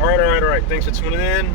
All right. Thanks for tuning in.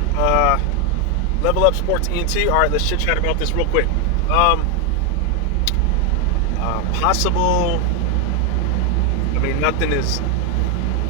Level Up Sports ENT. All right, let's chit chat about this real quick. Um, Possible. I mean, nothing is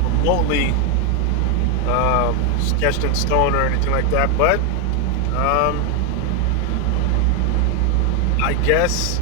remotely sketched in stone or anything like that, but um, I guess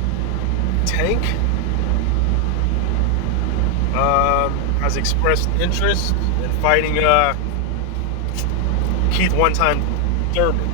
Tank has expressed interest in fighting Keith one-time Thurman.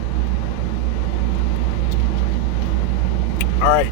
All right.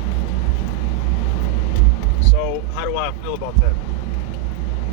So how do I feel about that?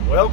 Well,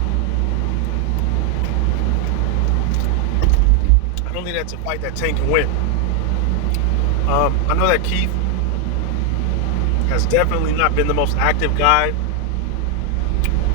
I don't think that's a fight that Tank can win. I know that Keith has definitely not been the most active guy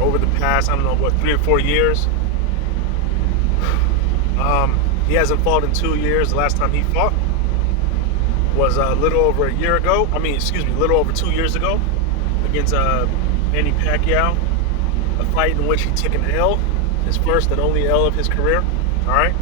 over the past, 3 or 4 years. He hasn't fought in 2 years. The last time he fought was a little over a year ago. A little over 2 years ago against Manny Pacquiao. A fight in which he took an L, his first and only L of his career. All right.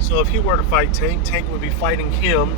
So if he were to fight Tank, Tank would be fighting him,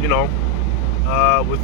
with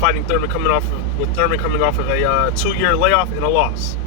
fighting Thurman coming off of a 2-year layoff and a loss.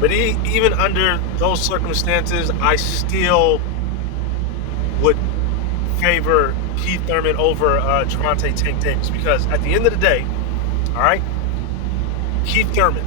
But even under those circumstances, I still would favor Keith Thurman over Gervonta Tank Davis, because at the end of the day, all right, Keith Thurman,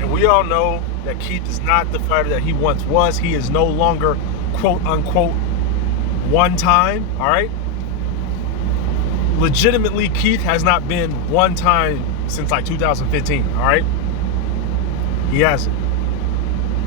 and we all know that Keith is not the fighter that he once was. He is no longer, quote unquote, one time, all right? Legitimately, Keith has not been one time since like 2015, all right? He hasn't.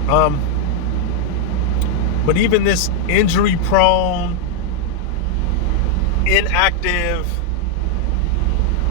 But even this injury-prone, inactive,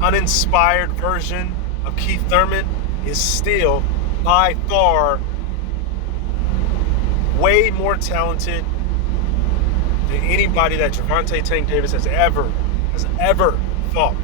uninspired version of Keith Thurman is still by far way more talented than anybody that Gervonta Tank Davis has ever fought.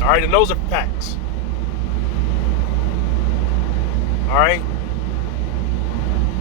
All right, and those are facts. All right,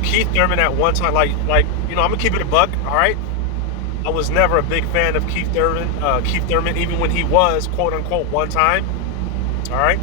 Keith Thurman at one time, I'm gonna keep it a buck. All right, I was never a big fan of Keith Thurman, even when he was quote unquote one time. All right,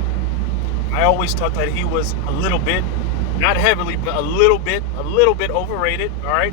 I always thought that he was a little bit, not heavily, but a little bit overrated. All right,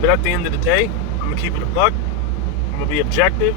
but at the end of the day, I'm gonna keep it a buck. I'm gonna be objective.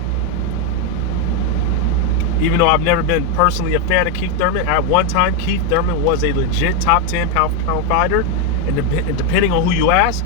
Even though I've never been personally a fan of Keith Thurman, at one time, Keith Thurman was a legit top 10 pound-for-pound fighter. And depending on who you ask,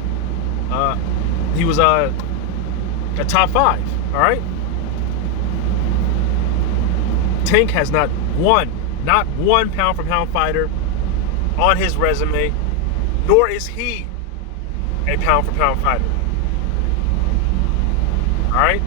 he was a top 5, all right? Tank has not one pound-for-pound fighter on his resume, nor is he a pound-for-pound fighter, all right?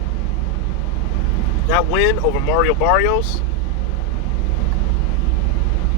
That win over Mario Barrios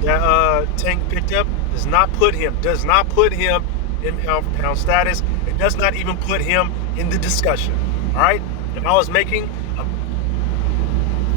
that Tank picked up does not put him in pound-for-pound status. It does not even put him in the discussion. All right? If I was making a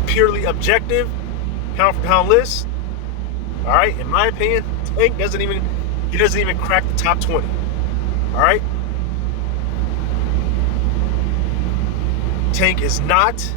purely objective pound-for-pound list, all right, in my opinion, Tank doesn't even crack the top 20. All right? Tank is not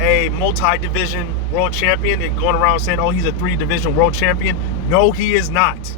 a multi-division world champion and going around saying, oh, he's a 3-division world champion. No, he is not.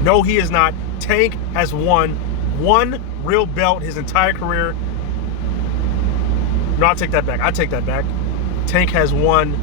No, he is not. Tank has won one real belt his entire career. No, I take that back. Tank has won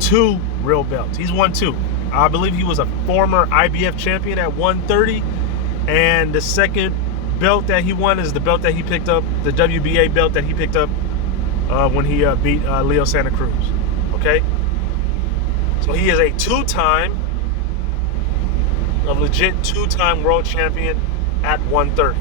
2 real belts. He's won 2. I believe he was a former IBF champion at 130. And the second belt that he won is the belt that he picked up, the WBA belt that he picked up when he beat Leo Santa Cruz. Okay? So he is a legit two-time world champion at 130.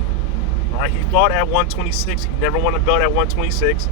All right? He fought at 126. He never won a belt at 126.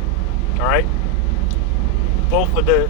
All right? Both of the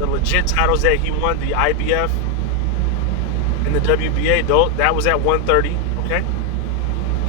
legit titles that he won, the IBF and the WBA, though, that was at 130. Okay?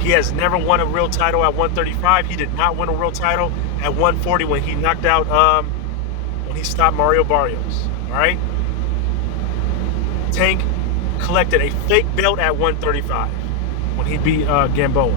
He has never won a real title at 135. He did not win a real title at 140 when he knocked out when he stopped Mario Barrios. All right. Tank collected a fake belt at 135 when he beat Gamboa,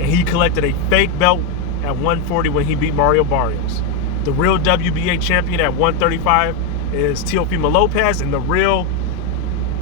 and he collected a fake belt at 140 when he beat Mario Barrios. The real WBA champion at 135 is Teofimo Lopez, and the real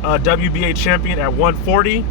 WBA champion at 140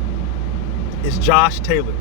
is Josh Taylor.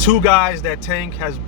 Two guys that Tank has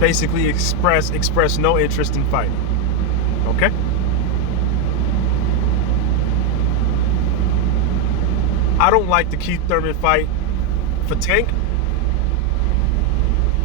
basically expressed no interest in fighting. Okay? I don't like the Keith Thurman fight for Tank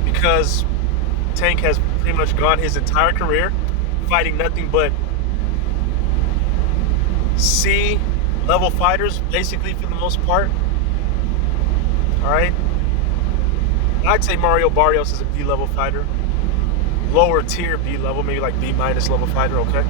because Tank has pretty much gone his entire career fighting nothing but C-level fighters, basically, for the most part. All right? I'd say Mario Barrios is a B-level fighter. Lower tier B-level, maybe like B-minus level fighter, okay?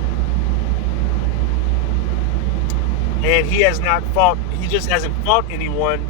And he has not fought, he just hasn't fought anyone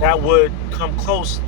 that would come close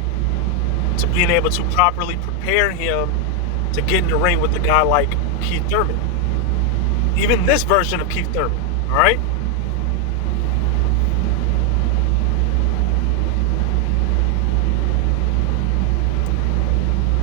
to being able to properly prepare him to get in the ring with a guy like Keith Thurman. Even this version of Keith Thurman, all right?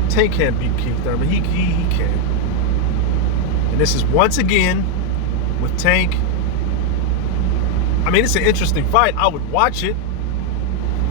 Tank can't beat Keith Thurman. He can. And this is once again with Tank. I mean, it's an interesting fight. I would watch it.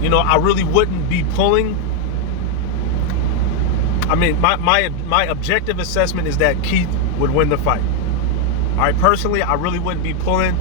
You know, I really wouldn't be pulling. I mean, my objective assessment is that Keith would win the fight. All right, personally, I really wouldn't be pulling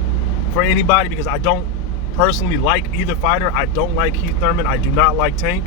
for anybody because I don't personally like either fighter. I don't like Keith Thurman. I do not like Tank.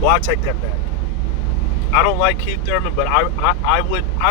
Well, I'll take that back. I don't like Keith Thurman, but I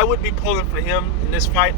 would be pulling for him in this fight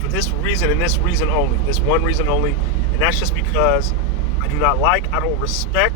for this reason and this reason only. This one reason only. And that's just because I don't respect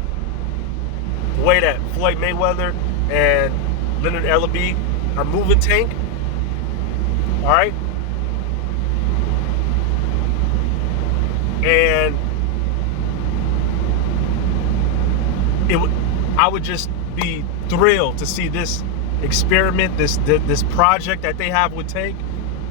the way that Floyd Mayweather and Leonard Ellaby are moving Tank. All right? And I would just be thrilled to see this experiment, this project that they have with Tank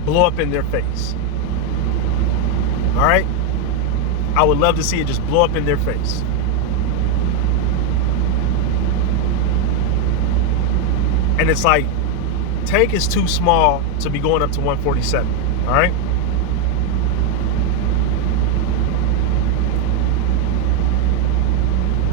blow up in their face. All right? I would love to see it just blow up in their face. And it's like, Tank is too small to be going up to 147. All right?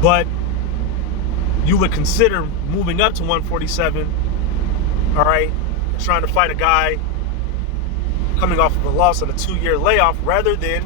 But you would consider moving up to 147, all right, trying to fight a guy coming off of a loss on a 2-year layoff rather than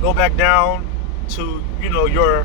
go back down to, you know, your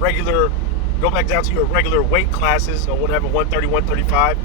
regular weight classes or whatever, 130, 135,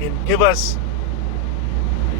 and give us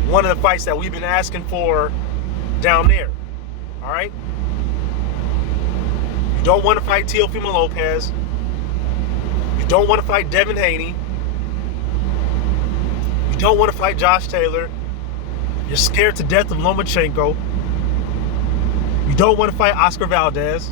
one of the fights that we've been asking for down there, all right? You don't want to fight Teofimo Lopez. You don't want to fight Devin Haney. You don't want to fight Josh Taylor. You're scared to death of Lomachenko. You don't want to fight Oscar Valdez.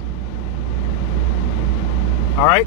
All right?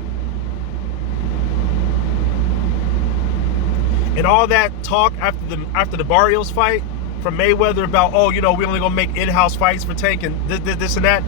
And all that talk after the Barrios fight from Mayweather about, oh, you know, we only gonna make in-house fights for Tank and this and that.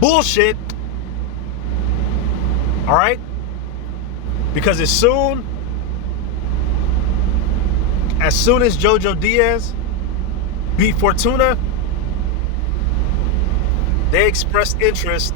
Bullshit. All right? Because as soon as Jojo Diaz beat Fortuna, they expressed interest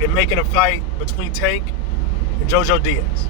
in making a fight between Tank and Jojo Diaz.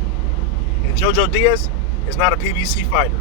And Jojo Diaz is not a PBC fighter.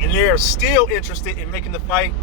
And they are still interested in making the fight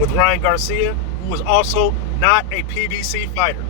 with Ryan Garcia, who is also not a PBC fighter.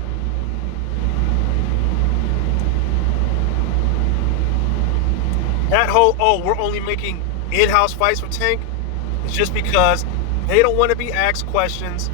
That whole, oh, we're only making in-house fights for Tank is just because they don't want to be asked questions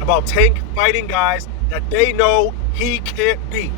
about Tank fighting guys that they know he can't beat.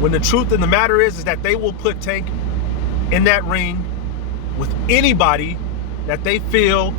When the truth of the matter is that they will put Tank in that ring with anybody that they feel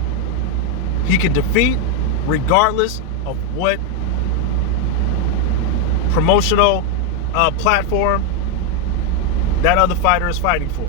he can defeat regardless of what promotional platform that other fighter is fighting for.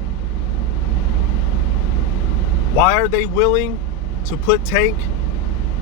Why are they willing to put Tank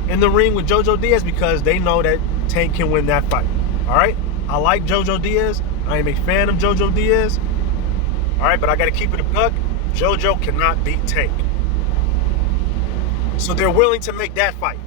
in the ring with Jojo Diaz? Because they know that Tank can win that fight. All right? I like Jojo Diaz. I am a fan of Jojo Diaz. All right, but I got to keep it a buck. Jojo cannot beat Tank. So they're willing to make that fight,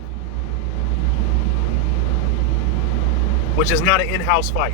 which is not an in-house fight.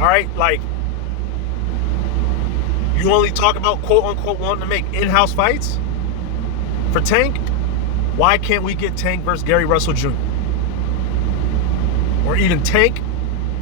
All right, like, you only talk about quote-unquote wanting to make in-house fights for Tank. Why can't we get Tank versus Gary Russell Jr.? Or even Tank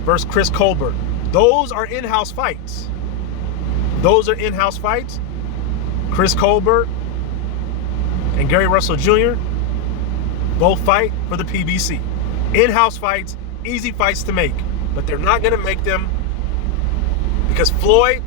versus Chris Colbert? Those are in-house fights. Those are in-house fights. Chris Colbert and Gary Russell Jr. both fight for the PBC. In-house fights, easy fights to make, but they're not going to make them because Floyd,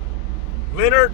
Leonard,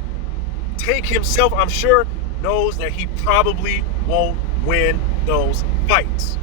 Tank himself, I'm sure, knows that he probably won't win those fights.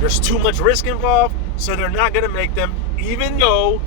There's too much risk involved, so they're not going to make them, even though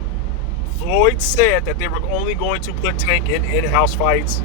Floyd said that they were only going to put Tank in in-house fights.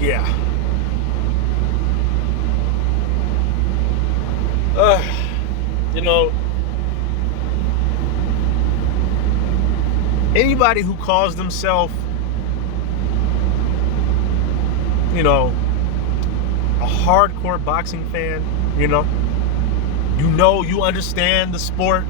Yeah. You know, anybody who calls themselves, you know, a hardcore boxing fan, you understand the sport,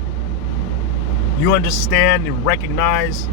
you understand and recognize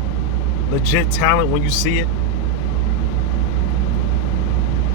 legit talent when you see it.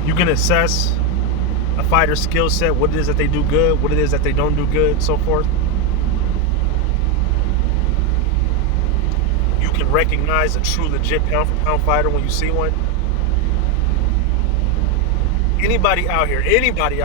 You can assess a fighter's skill set, what it is that they do good, what it is that they don't do good, so forth. You can recognize a true, legit pound-for-pound fighter when you see one. Anybody out here, anybody.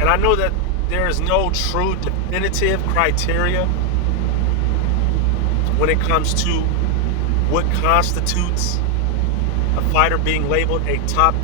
And I know that there is no true definitive criteria when it comes to what constitutes a fighter being labeled a top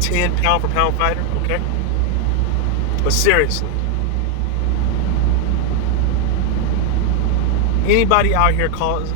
10 pound-for-pound fighter, okay? But seriously, anybody out here calling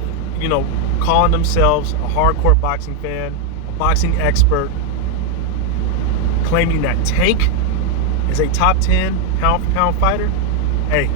themselves a hardcore boxing fan, a boxing expert, claiming that Tank is a top 10 pound-for-pound fighter, hey,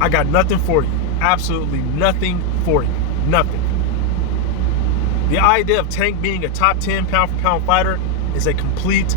I got nothing for you. Absolutely nothing for you. Nothing. The idea of Tank being a top 10 pound-for-pound fighter is a complete,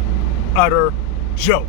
utter joke.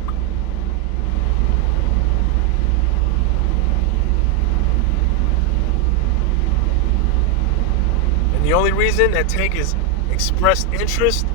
And the only reason that Tank has expressed interest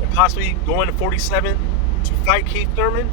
in possibly going to 47 to fight Keith Thurman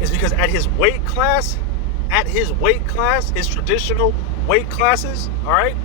is because at his weight class, his traditional weight classes, all right,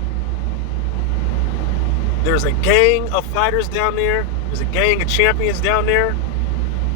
there's a gang of fighters down there. There's a gang of champions down there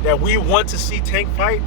that we want to see Tank fight,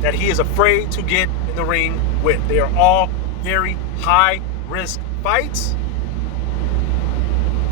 that he is afraid to get in the ring with. They are all very high-risk fights.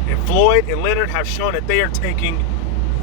And Floyd and Leonard have shown that they are taking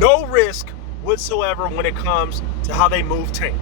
no risk whatsoever when it comes to how they move Tank.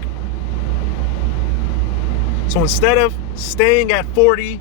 So instead of staying at 40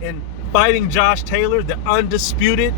and fighting Josh Taylor, the undisputed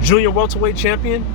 junior welterweight champion,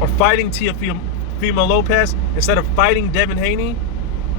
or fighting Teofimo Lopez, instead of fighting Devin Haney,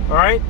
all right?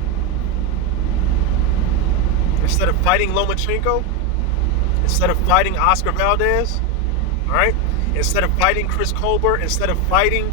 Instead of fighting Lomachenko, instead of fighting Oscar Valdez, all right? Instead of fighting Chris Colbert, instead of fighting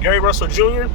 Gary Russell Jr.,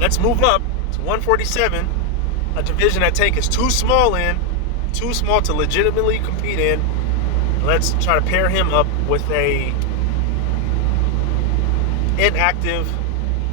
let's move up to 147, a division that Tank is too small to legitimately compete in. Let's try to pair him up with a inactive,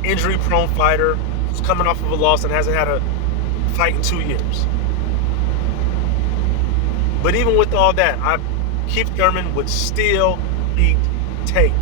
injury-prone fighter who's coming off of a loss and hasn't had a fight in 2 years. But even with all that, Keith Thurman would still beat Tank.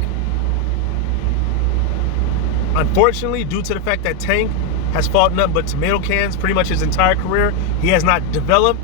Unfortunately, due to the fact that Tank has fought nothing but tomato cans pretty much his entire career, he has not developed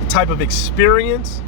the type of experience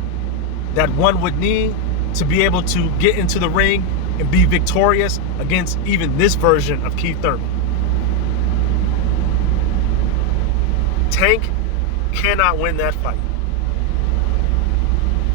that one would need to be able to get into the ring and be victorious against even this version of Keith Thurman. Tank cannot win that fight.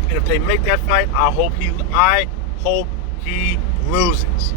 And if they make that fight, I hope he loses.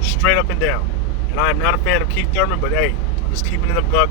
Straight up and down. And I am not a fan of Keith Thurman, but hey, I'm just keeping it in the buck.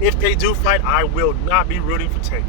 If they do fight, I will not be rooting for Tank.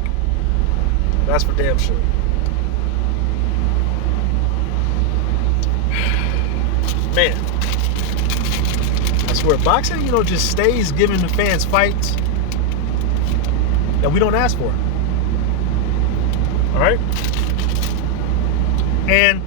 That's for damn sure. Man, I swear, boxing, just stays giving the fans fights that we don't ask for. All right? And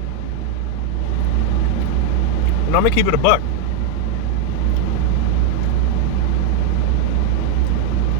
I'm going to keep it a buck.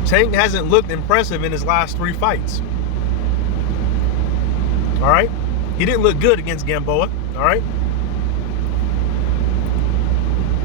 Tank hasn't looked impressive in his last 3 fights. All right? He didn't look good against Gamboa. All right?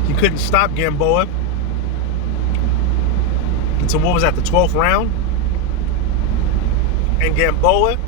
He couldn't stop Gamboa until, what was that, the 12th round? And Gamboa,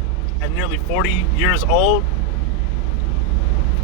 at nearly 40 years old,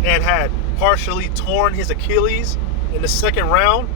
and had partially torn his Achilles in the 2nd round,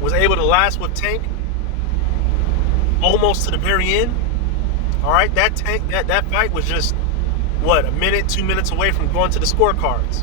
was able to last with Tank almost to the very end. All right, that fight was just, what, a minute, 2 minutes away from going to the scorecards.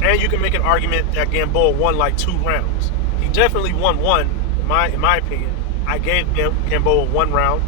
And you can make an argument that Gamboa won like 2 rounds. He definitely won 1, in my opinion. I gave Gamboa 1 round.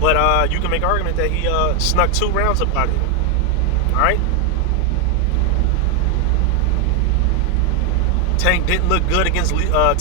But you can make an argument that he snuck 2 rounds up out of him. All right? Tank didn't look good against Leo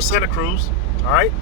Santa Cruz. All right?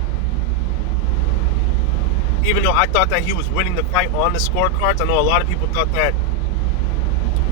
Even though I thought that he was winning the fight on the scorecards, I know a lot of people thought that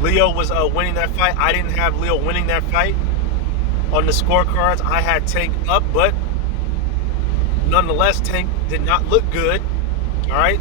Leo was winning that fight. I didn't have Leo winning that fight on the scorecards. I had Tank up, but nonetheless, Tank did not look good. All right.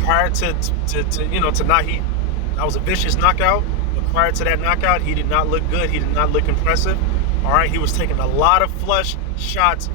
Prior to that was a vicious knockout. But prior to that knockout, he did not look good. He did not look impressive. All right. He was taking a lot of flush shots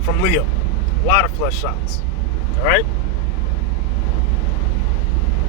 from Leo. A lot of flush shots. All right.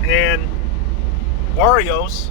And Barrios,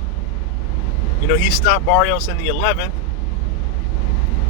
he stopped Barrios in the 11th.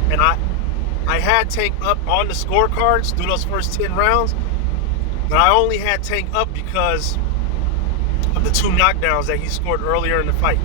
And I had Tank up on the scorecards through those first 10 rounds, but I only had Tank up because of the 2 knockdowns that he scored earlier in the fight.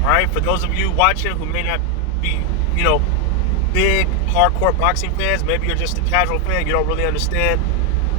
All right, for those of you watching who may not be, big, hardcore boxing fans, maybe you're just a casual fan, you don't really understand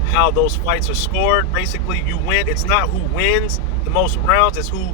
how those fights are scored. Basically, you win. It's not who wins the most rounds, it's who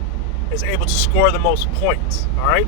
is able to score the most points. All right?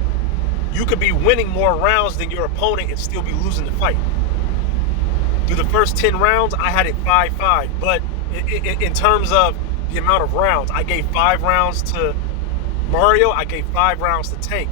You could be winning more rounds than your opponent and still be losing the fight. Through the first 10 rounds, I had it 5-5. But in terms of the amount of rounds, I gave 5 rounds to Mario. I gave 5 rounds to Tank.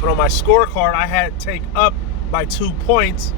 But on my scorecard, I had Tank up by 2 points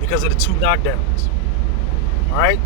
because of the 2 knockdowns. All right?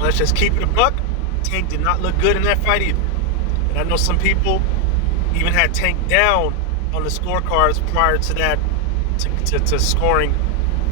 Let's just keep it a buck. Tank did not look good in that fight either. And I know some people even had Tank down on the scorecards prior to that, to scoring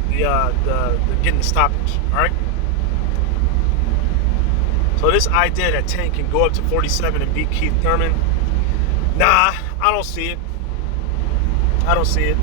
the getting the stoppage. All right. So this idea that Tank can go up to 47 and beat Keith Thurman, nah, I don't see it. I don't see it.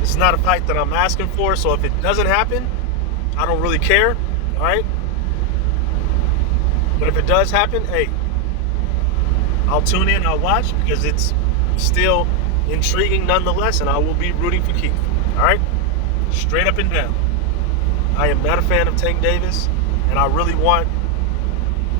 This is not a fight that I'm asking for. So if it doesn't happen, I don't really care. All right. But if it does happen, hey, I'll tune in, I'll watch, because it's still intriguing nonetheless, and I will be rooting for Keith. All right? Straight up and down. I am not a fan of Tank Davis, and I really want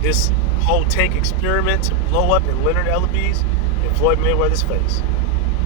this whole Tank experiment to blow up in Leonard Ellaby's and Floyd Mayweather's face.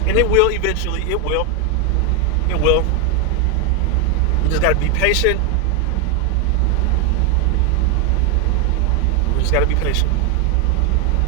And it will eventually. It will. It will. We just got to be patient. We just got to be patient.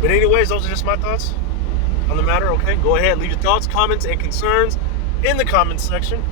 But anyways, those are just my thoughts. on the matter. Okay, go ahead, leave your thoughts, comments, and concerns in the comments section.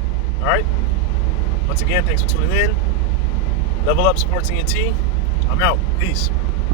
All right. Once again, thanks for tuning in. Level Up Sports ENT. I'm out. Peace.